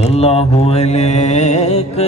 सल्लल्लाहु अलैहि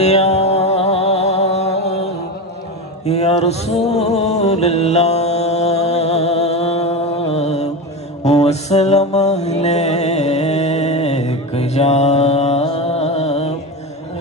या रसूल अल्लाह वसल्लम अलैका या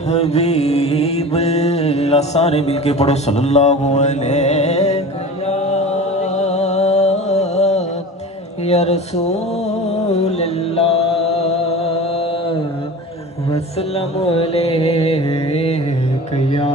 हबीब अल्लाह। सारे मिलके पढ़ो सल्लल्लाहु अलैहि या रसूल अल्लाह वसल्लम अलैका या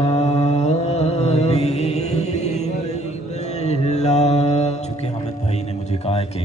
चूँकि हामिद भाई ने मुझे कहा है कि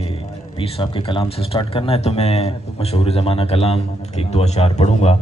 पीर साहब के कलाम से स्टार्ट करना है, तो मैं मशहूर ज़माना कलाम के एक दो अशार पढ़ूँगा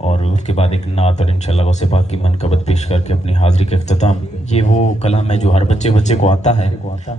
और उसके बाद एक नात और इंशाअल्लाह गौसे पाक की मनकबत पेश करके अपनी हाज़िरी के इख्तिताम। ये वो कलाम है जो हर बच्चे को आता है,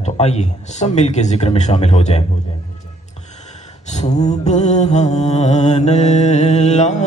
तो आइए सब मिल के ज़िक्र में शामिल हो जाए। सुब्हान अल्लाह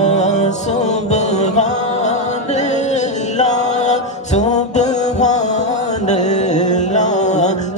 सुब्हान अल्लाह सुब्हान अल्लाह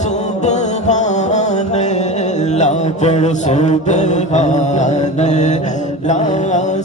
सुब्हान अल्लाह पढ़ो सुब्हान अल्लाह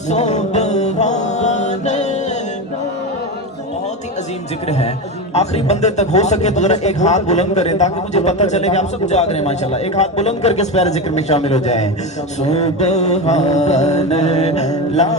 सुब्हान अल्लाह। बहुत ही अजीम जिक्र है, आखिरी बंदे तक हो सके तो जरा एक हाथ बुलंद करें ताकि मुझे पता चले कि आप सब जाग रहे हैं। माशाल्लाह, एक हाथ बुलंद करके इस प्यारे जिक्र में शामिल हो जाएं। सुब्हान अल्लाह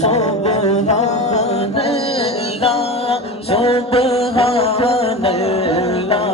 सुब्हान अल्लाह सुब्हान अल्लाह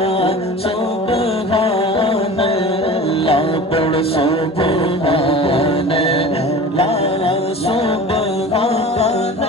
सुब्हान अल्लाह पढ़ सुब्हान अल्लाह सुब्हान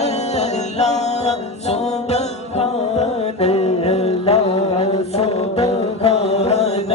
अल्लाह सुब्हान अल्लाह सुब्हान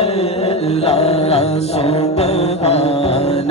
अल्लाह सुब्हान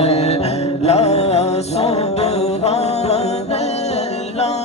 अल्लाह सुब्हान अल्लाह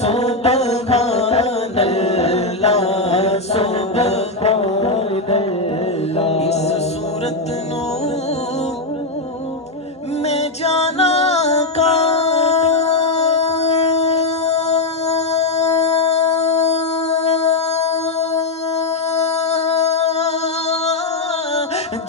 सुब्हान अल्लाह सुब्हान अल्लाह। इस सूरत नू मैं जाना का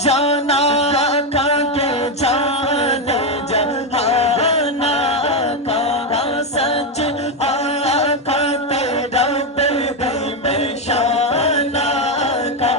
जाना का के जाने जहाना का सच आका तेरा बेदी में शाना का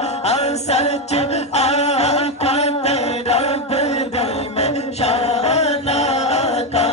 सच आका तेरा बेदी में शाना का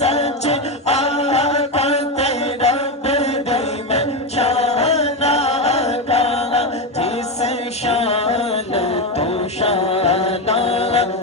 सच आका तेरा बेदी में शाना का जिस शान शाना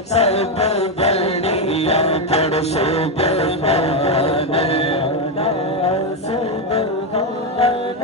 सब बढ़िया पढ़ सुब्हान अल्लाह सुब्हान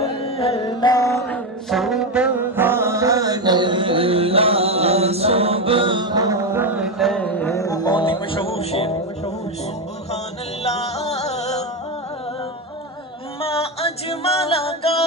अल्लाह सुब्हान अल्लाह सुब्हान अल्लाह। बहुत ही मशहूर शेर सुब्हान अल्लाह मा अजमला का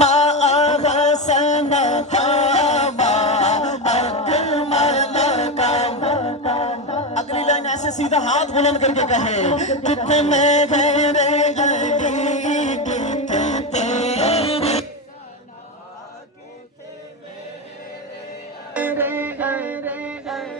मा अहसन मा अकमल का। अगली लाइन ऐसे सीधा हाथ बुलंद करके कहे, कितने गहरे अली कितने तेरे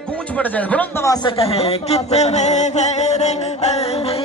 गूंज पड़ जाए, बुलंद आवाज से कहे, कितने गहरे अली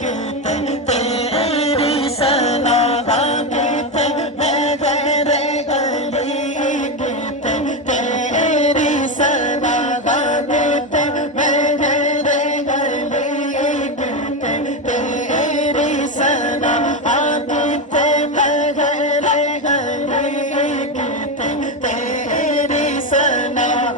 कितने तेरी सना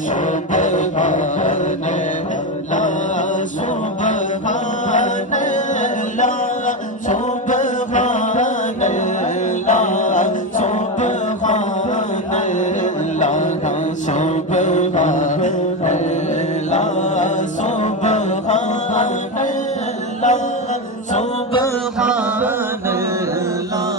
सुब्हान अल्लाह सुब्हान अल्लाह सुब्हान अल्लाह सुब्हान अल्लाह सुब्हान